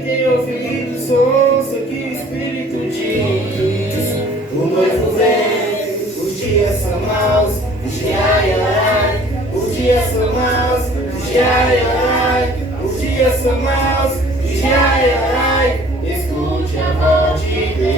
quem tem ouvidos, ouça o que o Espírito diz. O noivo vem, os dias são maus, vigiai e orai. Os dias são maus, vigiai e orai. Os dias são maus, vigiai e orai. Escute a voz de Deus.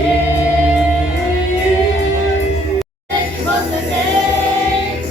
Você tem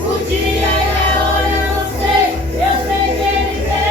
o dia e a hora, não sei, eu sei que ele vem.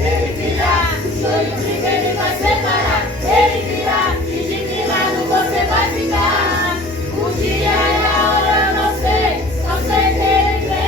Ele virá, joio primeiro e vai separar. Ele virá, e de que lado você vai ficar? O dia e a hora, não sei, só sei que ele vem.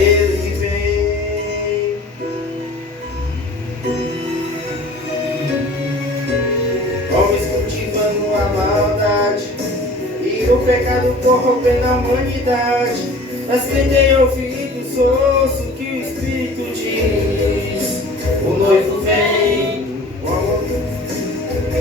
Ele vem. Homens cultivando a maldade e o pecado corrompendo a humanidade. Mas quem tem ouvidos, ouça o que o Espírito diz. O noivo vem, o amor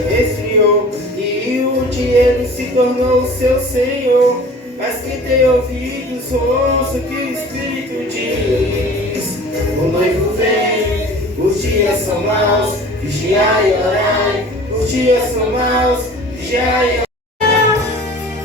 esfriou e o dinheiro se tornou o seu senhor. Mas quem tem ouvidos, ouça o que o Espírito diz. O noivo vem, os dias são maus, vigiai e orai. Os dias são maus, vigiai e orai.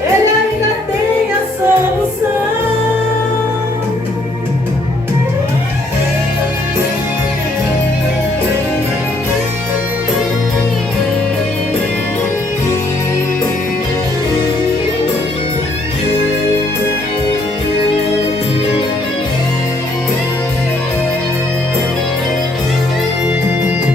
Ele ainda tem a solução.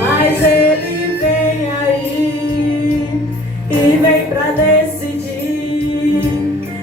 Mas ele vem aí e vem pra decidir.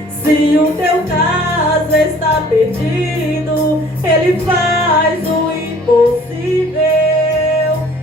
Se o teu caso está perdido, ele faz o impossível,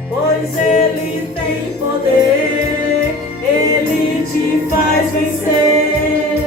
pois ele tem poder, ele te faz vencer.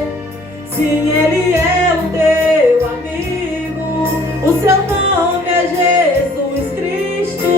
Sim, ele é o teu amigo, o seu nome é Jesus Cristo.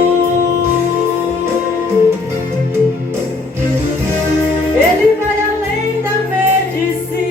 Ele vai além da medicina.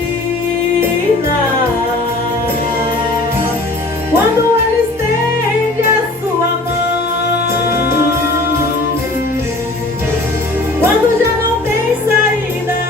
Quando ele estende a sua mão, quando já não tem saída,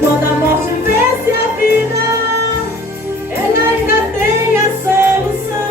quando a morte vence a vida, ele ainda tem a solução.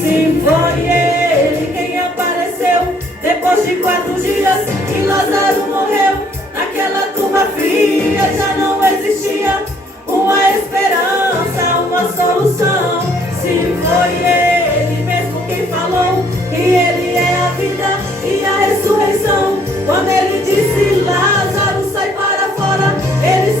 Sim, foi ele quem apareceu depois de 4 dias que Lázaro morreu. Naquela tumba fria já não existia uma esperança, uma solução. Se foi ele mesmo quem falou que ele é a vida e a ressurreição. Quando ele disse Lázaro sai para fora, ele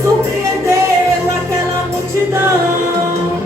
surpreendeu aquela multidão.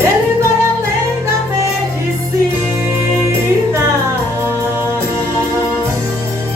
Ele vai além da medicina.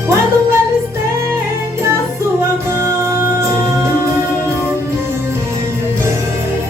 Quando ele estende a sua mão,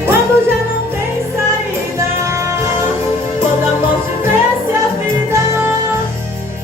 quando já não tem saída, quando a morte vence a vida,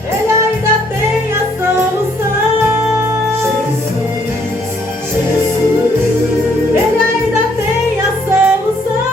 ele ainda tem a solução. Ele ainda tem a solução.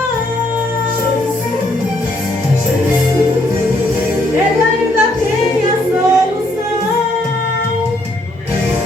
Ele ainda tem a solução.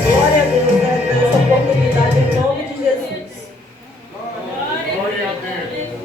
Glória a Deus, essa oportunidade em nome de Jesus. Glória a Deus.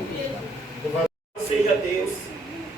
Seja Deus.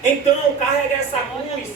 Então, carrega essa cruz.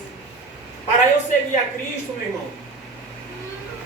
Para eu seguir a Cristo, meu irmão,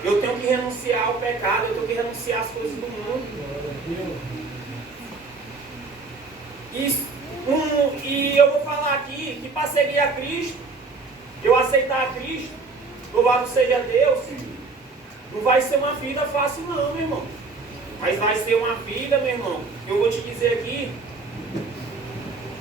eu tenho que renunciar ao pecado, eu tenho que renunciar às coisas do mundo. E eu vou falar aqui que para seguir a Cristo, eu aceitar a Cristo, louvado seja Deus, não vai ser uma vida fácil não, meu irmão. Mas vai ser uma vida, meu irmão, eu vou te dizer aqui,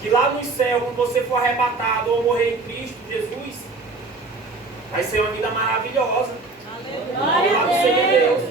que lá no céu, quando você for arrebatado ou morrer em Cristo Jesus, vai ser uma vida maravilhosa. Louvado seja Deus.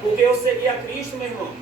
Porque eu segui a Cristo, meu irmão.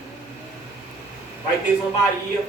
Vai ter zombaria.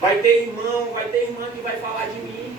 Vai ter irmão, vai ter irmã que vai falar de mim.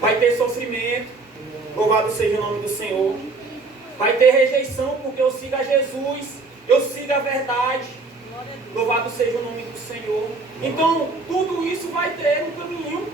Vai ter sofrimento. Louvado seja o nome do Senhor. Vai ter rejeição porque eu sigo a Jesus. Eu sigo a verdade. Louvado seja o nome do Senhor. Então, tudo isso vai ter um caminho.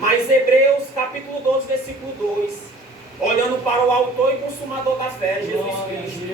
Mas Hebreus capítulo 12, versículo 2. Olhando para o autor e consumador da fé, Jesus Cristo.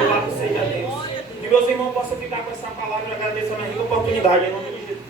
Louvado seja Deus. E meus irmãos possam ficar com essa palavra e agradeço a minha rica oportunidade. Em nome de Jesus.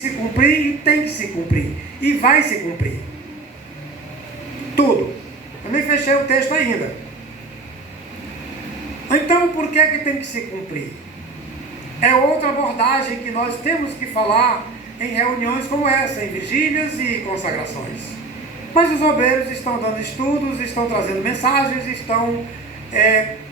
Se cumprir e tem que se cumprir. E vai se cumprir. Tudo. Eu nem fechei o texto ainda. Então, por que é que tem que se cumprir? É outra abordagem que nós temos que falar em reuniões como essa, em vigílias e consagrações. Mas os obreiros estão dando estudos, estão trazendo mensagens, estão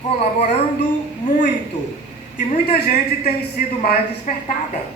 colaborando muito. E muita gente tem sido mais despertada,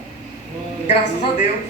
graças a Deus,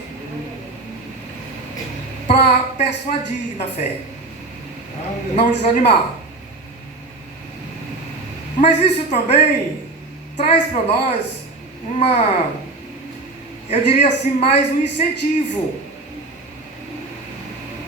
para persuadir na fé, não desanimar. Mas isso também traz para nós eu diria assim, mais um incentivo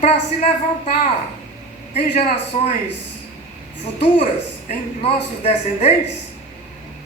para se levantar em gerações futuras, em nossos descendentes,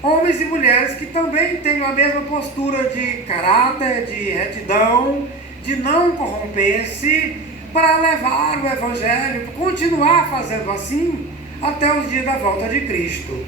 homens e mulheres que também tenham a mesma postura de caráter, de retidão, de não corromper-se, para levar o Evangelho, continuar fazendo assim até os dias da volta de Cristo.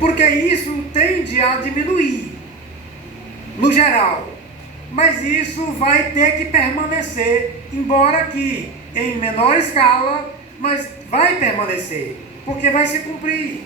Porque isso tende a diminuir, no geral. Mas isso vai ter que permanecer, embora que em menor escala, mas vai permanecer, porque vai se cumprir.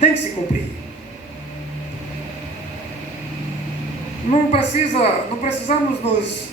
Tem que se cumprir. Não precisamos nos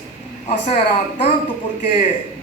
acelerar tanto, porque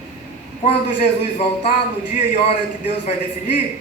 quando Jesus voltar, no dia e hora que Deus vai definir,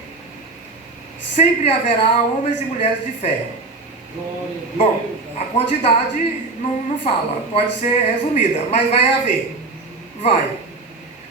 sempre haverá homens e mulheres de fé. Bom, a quantidade não fala, pode ser resumida, mas vai haver. Vai.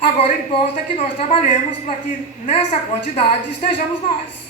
Agora importa que nós trabalhemos para que nessa quantidade estejamos nós.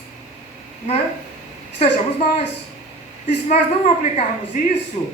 Né? Estejamos nós. E se nós não aplicarmos isso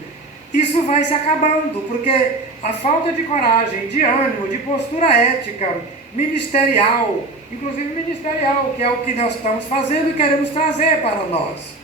vai se acabando, porque a falta de coragem, de ânimo, de postura ética, ministerial, inclusive ministerial, que é o que nós estamos fazendo e queremos trazer para nós.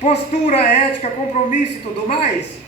Postura ética, compromisso e tudo mais,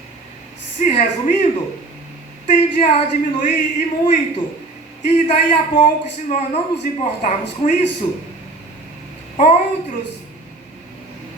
se resumindo, tende a diminuir e muito. E daí a pouco, se nós não nos importarmos com isso, outros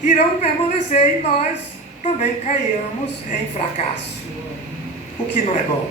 irão permanecer e nós também cairemos em fracasso, o que não é bom.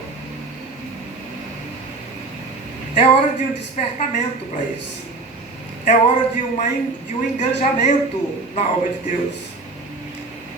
É hora de um despertamento para isso. É hora de um engajamento na obra de Deus.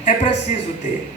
É preciso ter.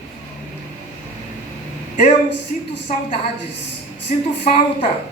Eu sinto saudades, sinto falta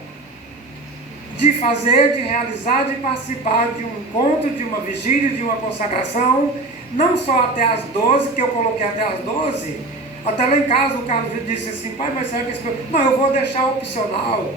de fazer, de realizar, de participar de um encontro, de uma vigília, de uma consagração, não só até as 12, que eu coloquei até as 12, até lá em casa o Carlos disse assim, pai, mas será que não, eu vou deixar opcional,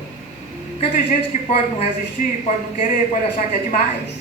porque tem gente que pode não resistir, pode não querer, pode achar que é demais,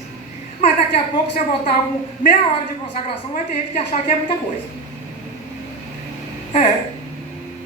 mas daqui a pouco se eu botar meia hora de consagração, vai ter gente que achar que é muita coisa.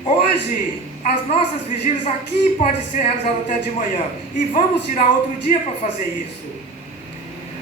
Hoje, as nossas vigílias aqui podem ser realizadas até de manhã, e vamos tirar outro dia para fazer isso.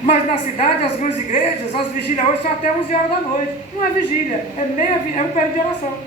Mas na cidade, as grandes igrejas, as vigílias hoje são até 11 horas da noite. Não é vigília, é um período de oração.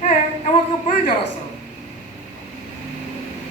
É uma campanha de oração.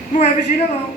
Não é vigília não.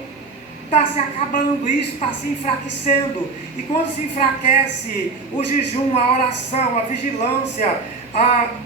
Está se acabando isso, está se enfraquecendo. E quando se enfraquece o jejum, a oração, a vigilância,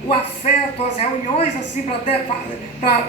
o afeto, as reuniões assim para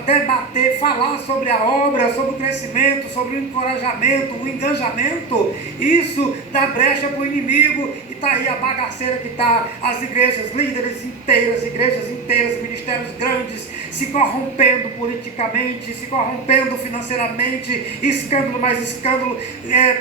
debater, falar sobre a obra, sobre o crescimento, sobre o encorajamento, o engajamento, isso dá brecha para o inimigo. E está aí a bagaceira que está, as igrejas, líderes inteiras, igrejas inteiras, ministérios grandes, se corrompendo politicamente, se corrompendo financeiramente, escândalo mais escândalo,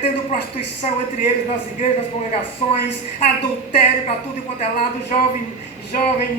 tendo prostituição entre eles nas igrejas, nas congregações, adultério para tudo enquanto é lado, jovem,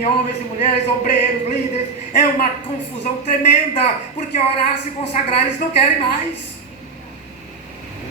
homens e mulheres, obreiros, líderes, é uma confusão tremenda, porque orar, se consagrar, eles não querem mais.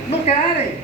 Não querem.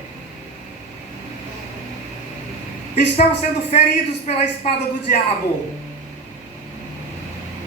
Estão sendo feridos pela espada do diabo.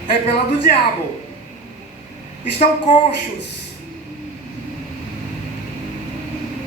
É pela do diabo. Estão coxos.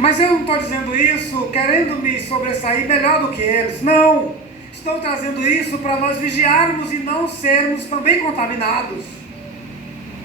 Mas eu não estou dizendo isso querendo me sobressair melhor do que eles. Não. Estou trazendo isso para nós vigiarmos e não sermos também contaminados.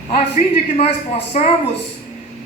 A fim de que nós possamos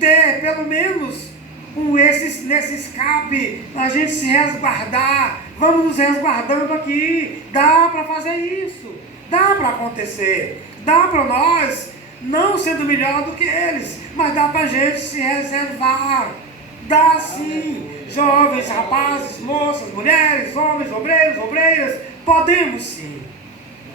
ter pelo menos nesse escape, a gente se resguardar. Vamos nos resguardando aqui. Dá para fazer isso. Dá para acontecer. Dá para nós, não sendo melhor do que eles, mas dá para a gente se reservar. Dá sim. Jovens, rapazes, moças, mulheres, homens, obreiros, obreiras, podemos sim.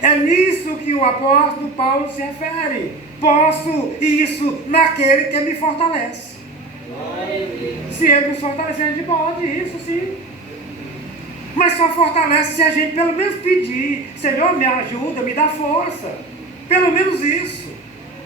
É nisso que o apóstolo Paulo se refere. Posso isso naquele que me fortalece. Se ele nos fortalecer, a gente pode, isso sim. Mas só fortalece se a gente pelo menos pedir: Senhor, me ajuda, me dá força. Pelo menos isso.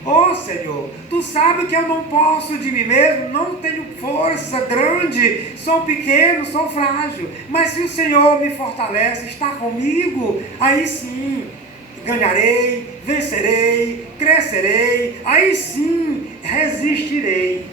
Ô Senhor, Tu sabe que eu não posso de mim mesmo, não tenho força grande, sou pequeno, sou frágil. Mas se o Senhor me fortalece, está comigo, aí sim ganharei, vencerei, crescerei, aí sim resistirei.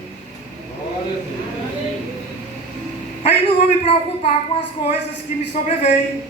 Aí não vou me preocupar com as coisas que me sobrevêm.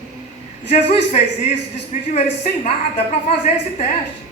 Jesus fez isso, despediu ele sem nada para fazer esse teste.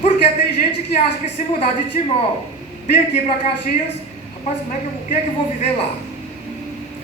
Porque tem gente que acha que se mudar de Timó, bem aqui para Caxias, rapaz, o que é que eu vou viver lá?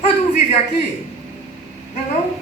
Mas não vive aqui? Não é não?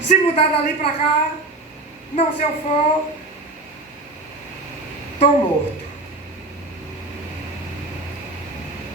Se mudar dali para cá, não, se eu for, estou morto.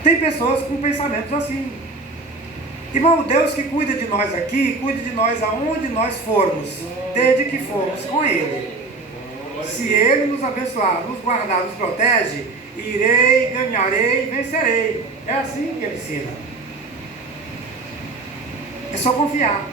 Tem pessoas com pensamentos assim. Irmão, Deus que cuida de nós aqui, cuida de nós aonde nós formos, desde que formos com Ele. Se Ele nos abençoar, nos guardar, nos protege, irei, ganharei, vencerei. É assim que Ele ensina. É só confiar.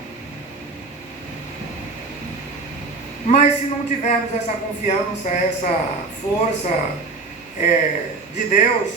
Mas se não tivermos essa confiança, essa força de Deus,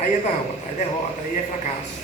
aí é derrota, aí é fracasso.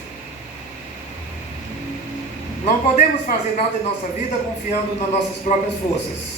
Não podemos fazer nada em nossa vida confiando nas nossas próprias forças.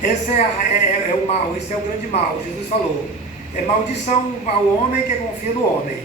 Esse é o mal, esse é o grande mal. Jesus falou: é maldição ao homem que confia no homem.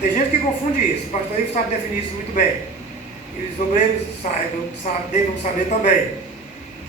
Tem gente que confunde isso. O pastor Ivo sabe definir isso muito bem. E os obreiros devem saber também.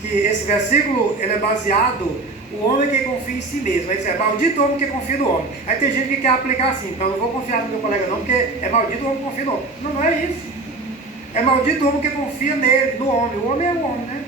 Que esse versículo ele é baseado o homem que confia em si mesmo. Aí diz, é maldito o homem que confia no homem. Aí tem gente que quer aplicar assim: então eu não vou confiar no meu colega não, porque é maldito o homem que confia no homem. Não, não é isso. É maldito o homem que confia nele, no homem. O homem é o homem, né?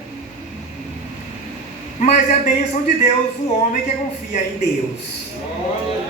Mas é bênção de Deus o homem que confia em Deus.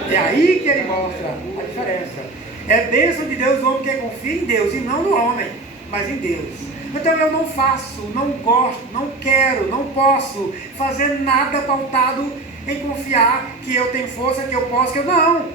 É aí que ele mostra a diferença. É bênção de Deus o homem que confia em Deus, e não no homem, mas em Deus. Então eu não faço, não gosto, não quero, não posso fazer nada pautado em confiar que eu tenho força, que eu posso, que eu não.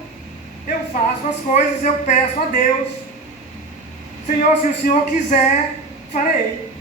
Eu faço as coisas, eu peço a Deus: Senhor, se o Senhor quiser, farei.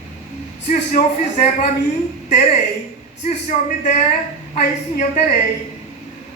Se o Senhor fizer para mim, terei. Se o Senhor me der, aí sim eu terei.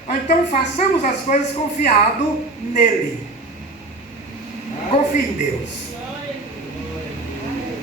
Então façamos as coisas confiado nele. Confie em Deus.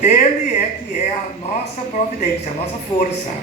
Ele é que é a nossa providência, a nossa força.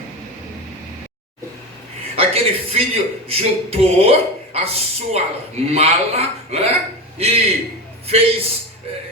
Aquele filho juntou a sua mala, né? E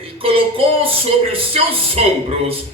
e colocou sobre os seus ombros.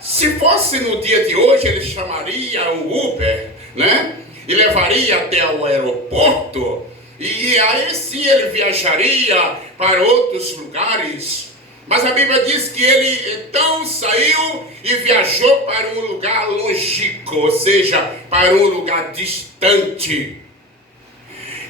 Se fosse no dia de hoje, ele chamaria o Uber, né? E levaria até o aeroporto. E aí sim ele viajaria para outros lugares. Mas a Bíblia diz que ele então saiu e viajou para um lugar longínquo, ou seja, para um lugar distante.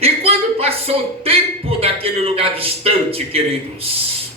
E quando passou o tempo daquele lugar distante, queridos,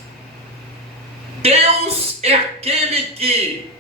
Deus é aquele que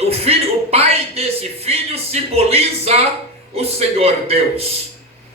o pai desse filho simboliza o Senhor Deus.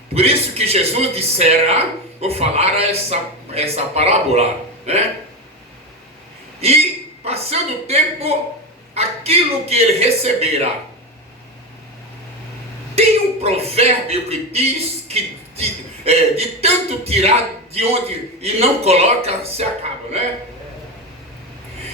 Por isso que Jesus dissera, ou falara essa parábola, né? E passando o tempo, aquilo que ele recebera. Tem um provérbio que diz que de tanto tirar de onde e não coloca, se acaba, né?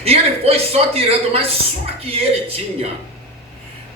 E ele foi só tirando, mas só que ele tinha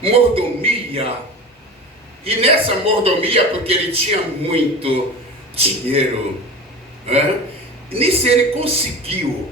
mordomia. E nessa mordomia, porque ele tinha muito, dinheiro. Nisso ele conseguiu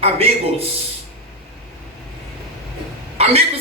amigos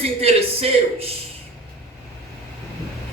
interesseiros.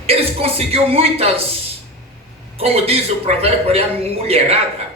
Eles conseguiu muitas, como diz o provérbio, a mulherada.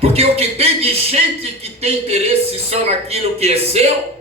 Porque o que tem de gente que tem interesse só naquilo que é seu,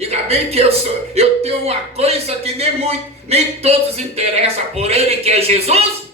ainda bem que eu tenho uma coisa que nem todos interessam por ele, que é Jesus,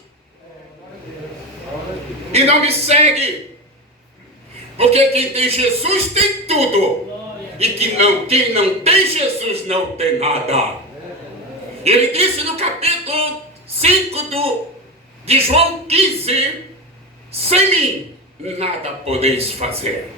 e não me segue. Porque quem tem Jesus tem tudo. E quem não tem Jesus não tem nada. Ele disse no capítulo 5 de João 15, sem mim nada podeis fazer.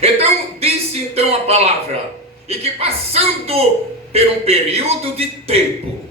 Então, disse a palavra, e que passando por um período de tempo,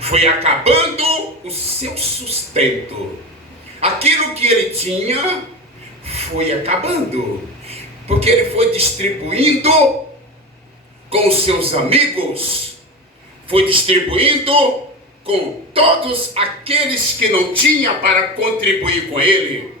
foi acabando o seu sustento. Aquilo que ele tinha foi acabando, porque ele foi distribuindo com os seus amigos, foi distribuindo com todos aqueles que não tinham para contribuir com ele.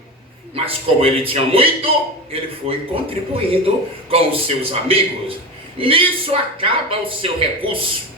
Mas como ele tinha muito, ele foi contribuindo com os seus amigos. Nisso acaba o seu recurso.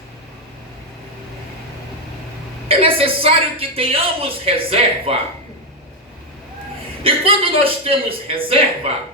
É necessário que tenhamos reserva. E quando nós temos reserva,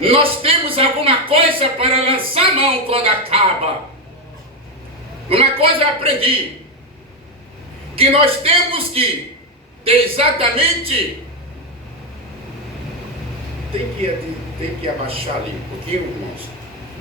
nós temos alguma coisa para lançar mão quando acaba. Uma coisa eu aprendi, que nós temos que ter exatamente... Tem que abaixar ali um pouquinho, irmãos.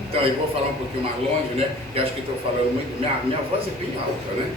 Então eu vou falar um pouquinho mais longe, né? Eu acho que estou falando muito. Minha voz é bem alta, né?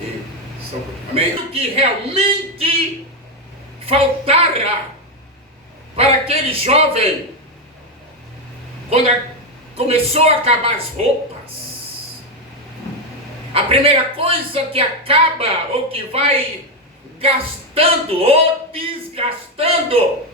E só um pouquinho. Amém? O que realmente faltara para aquele jovem, quando começou a acabar as roupas, a primeira coisa que acaba, ou que vai gastando ou desgastando,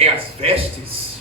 é as vestes.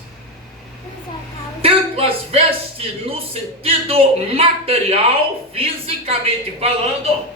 Tanto as vestes no sentido material, fisicamente falando,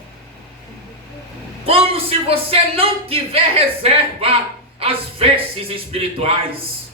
como se você não tiver reserva as vestes espirituais.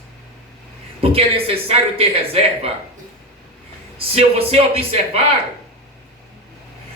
Porque é necessário ter reserva. Se você observar,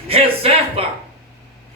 reserva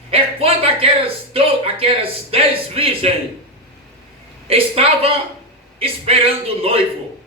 é quando aquelas 10 virgens estavam esperando o noivo.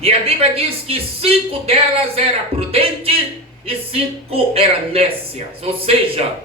E a Bíblia diz que 5 delas eram prudentes e 5 eram nécias. Ou seja,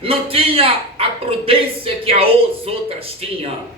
não tinha a prudência que as outras tinham.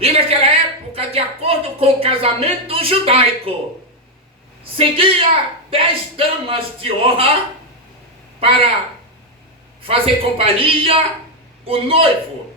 E naquela época, de acordo com o casamento judaico, seguia 10 damas de honra para fazer companhia o noivo.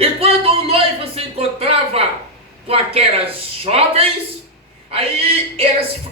E quando o noivo se encontrava com aquelas jovens, aí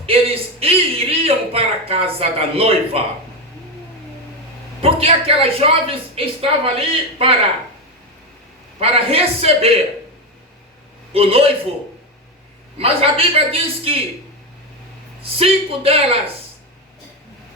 eles iriam para a casa da noiva. Porque aquelas jovens estavam ali para receber o noivo. Mas a Bíblia diz que 5 delas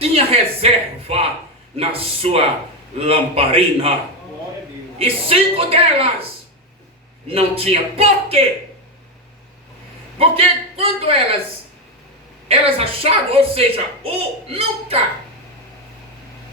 tinham reserva na sua lamparina. E 5 delas não tinham. Por quê? Porque quando elas achavam, ou seja, nunca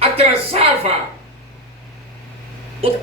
atrasava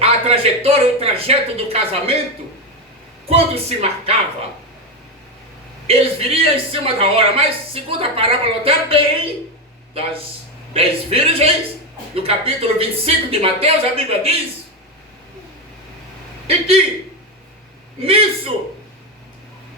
a trajetória, o trajeto do casamento, quando se marcava, eles viriam em cima da hora. Mas segundo a parábola também das 10 virgens, no capítulo 25 de Mateus, a Bíblia diz e que nisso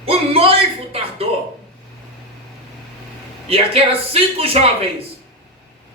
o noivo tardou. E aquelas 5 jovens,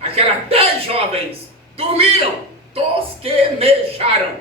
aquelas 10 jovens dormiram, tosquenejaram.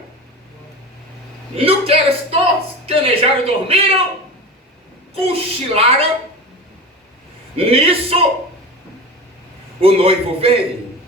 No que elas tosquenejaram, dormiram, cochilaram. Nisso o noivo veio.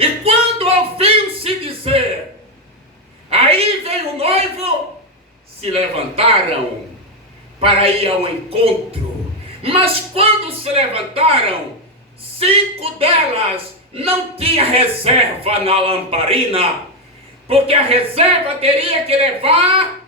E quando ouviu-se dizer, aí veio o noivo, se levantaram para ir ao encontro. Mas quando se levantaram, 5 delas não tinha reserva na lamparina, porque a reserva teria que levar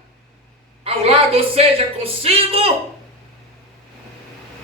ao lado, ou seja, consigo,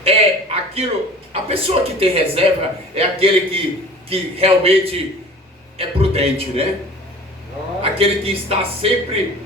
é aquilo. A pessoa que tem reserva é aquele que realmente é prudente, né? Aquele que está sempre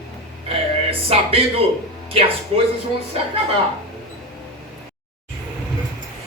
sabendo que as coisas vão se acabar.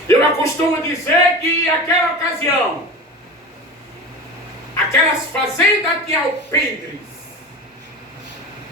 Eu costumo dizer que aquela ocasião, aquelas fazendas aqui alpendres,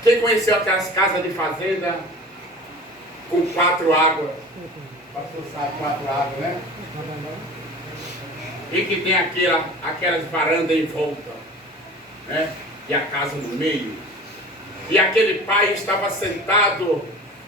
quem conheceu aquelas casas de fazenda com 4 águas? O pastor sabe 4 águas, né? E que tem aquelas varandas em volta, né? E a casa no meio. E aquele pai estava sentado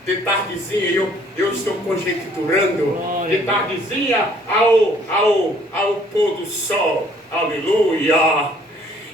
de tardezinha, eu estou conjecturando, de tardezinha ao pôr do sol. Aleluia!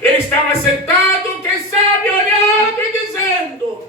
Ele estava sentado, quem sabe, olhando e dizendo: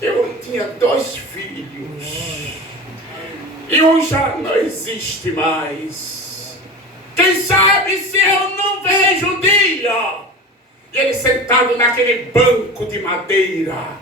eu tinha 2 filhos e um já não existe mais. Quem sabe se eu não vejo um dia. E ele sentado naquele banco de madeira,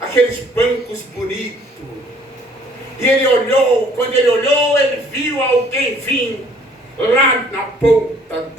aqueles bancos bonitos. E ele olhou, quando ele olhou, ele viu alguém vir lá na ponta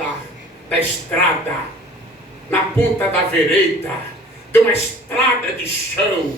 da estrada, na ponta da vereda, de uma estrada de chão.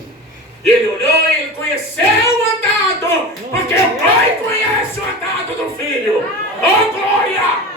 E ele olhou e ele conheceu o andado, porque o pai conhece o andado do filho. Oh, glória!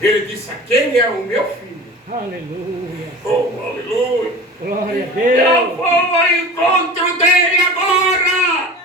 Ele disse: aquele é o meu filho. Aleluia. Oh, aleluia. Glória a Deus. Eu vou ao encontro dele agora.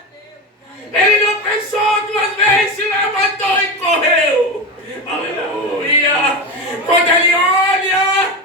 Ele não pensou 2 vezes, se levantou e correu. Aleluia. Quando ele olha,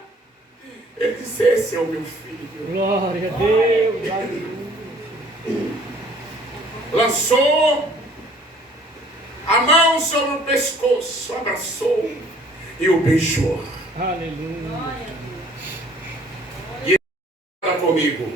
ele disse: esse é o meu filho. Glória a Deus. Aleluia. Lançou a mão sobre o pescoço, abraçou e o beijou. Aleluia. E ele fala comigo,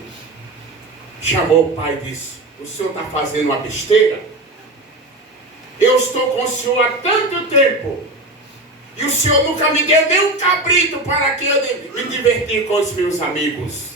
chamou o pai e disse: o senhor está fazendo uma besteira? Eu estou com o senhor há tanto tempo e o senhor nunca me deu nem um cabrito para que eu me divertir com os meus amigos,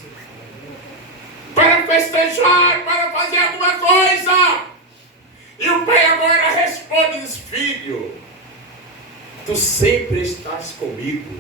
para festejar, para fazer alguma coisa. E o pai agora responde: diz: filho, tu sempre estás comigo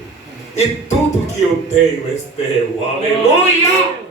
e tudo que eu tenho é teu. Aleluia!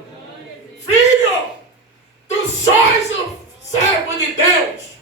Filho, tu sois o servo de Deus.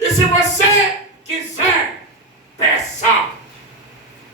E se você quiser, peça,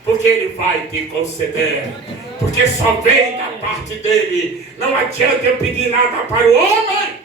porque Ele vai te conceder. Porque só vem da parte dEle. Não adianta eu pedir nada para o homem,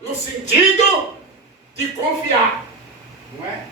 no sentido de confiar, não é?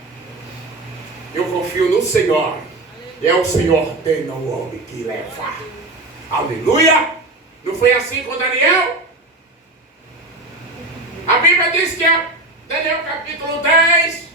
Eu confio no Senhor. É o Senhor ordena o homem que leva. Aleluia! Não foi assim com Daniel? A Bíblia diz que é Daniel capítulo 10,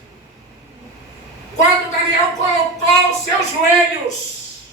quando Daniel colocou os seus joelhos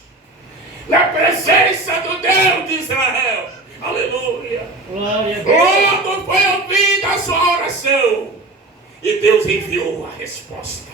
na presença do Deus de Israel. Aleluia! Glória a Deus. Logo foi ouvida a sua oração e Deus enviou a resposta.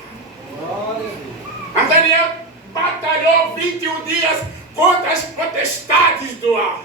Mas Daniel batalhou 21 dias contra as potestades do ar,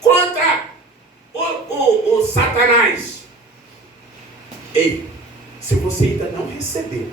contra o Satanás. Ei, se você ainda não recebeu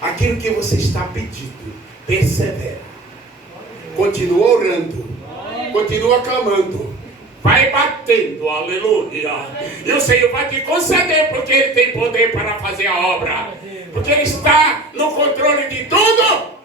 aquilo que você está pedindo, persevera, continua orando, continua clamando, vai batendo, aleluia. E o Senhor vai te conceder, porque Ele tem poder para fazer a obra, porque Ele está no controle de tudo.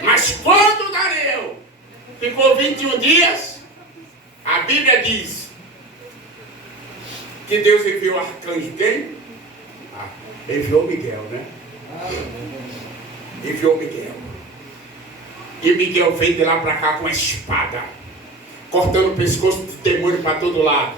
Mas quando Daniel ficou 21 dias, a Bíblia diz que Deus enviou o arcanjo quem? Enviou Miguel, né? Enviou Miguel. E Miguel veio de lá para cá com a espada, cortando o pescoço do demônio para todo lado.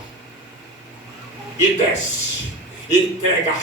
E desce e entrega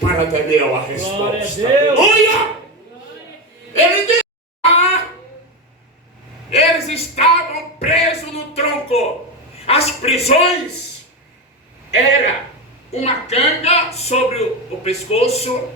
para Daniel a resposta. Aleluia! Ele diz: eles estavam presos no tronco. As prisões era uma canga sobre o pescoço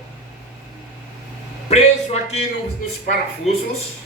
preso aqui nos parafusos.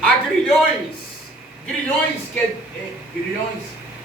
Há grilhões. Grilhões, grilhões,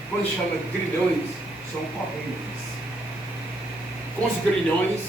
quando chama grilhões, são correntes. Com os grilhões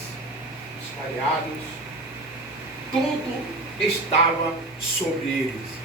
espalhados, tudo estava sobre eles.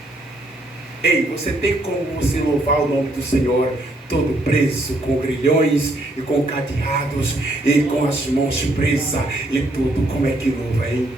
Ei, você tem como você louvar o nome do Senhor, todo preso, com grilhões e com cadeados e com as mãos presas e tudo. Como é que louva, hein?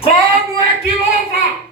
Como é que louva?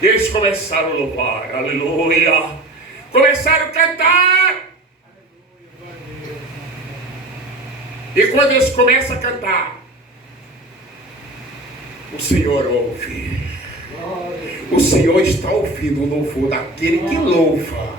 Eles começaram a louvar, aleluia. Começaram a cantar. E quando eles começam a cantar, o Senhor ouve. O Senhor está ouvindo o louvor daquele que louva.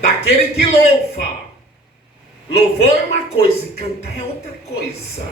Daquele que louva. Louvor é uma coisa e cantar é outra coisa.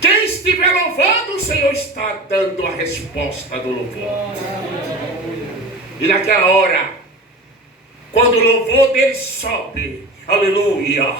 Quem estiver louvando, o Senhor está dando a resposta do louvor. E naquela hora, quando o louvor dele sobe, aleluia,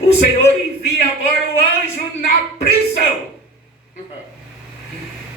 o Senhor envia agora o anjo na prisão.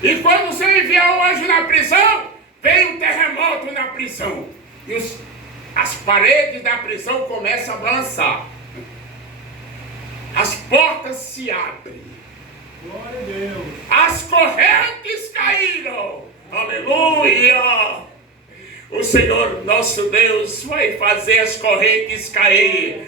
E quando o Senhor envia o anjo na prisão, vem um terremoto na prisão. E as paredes da prisão começam a balançar. As portas se abrem. Glória a Deus. As correntes caíram. Aleluia. O Senhor nosso Deus vai fazer as correntes cair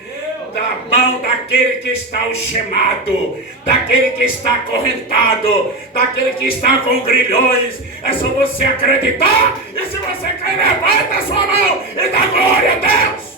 da mão daquele que está algemado, daquele que está acorrentado, daquele que está com grilhões. É só você acreditar. E se você quer, levanta a sua mão e dá glória a Deus.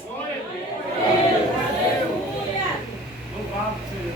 Louvado seja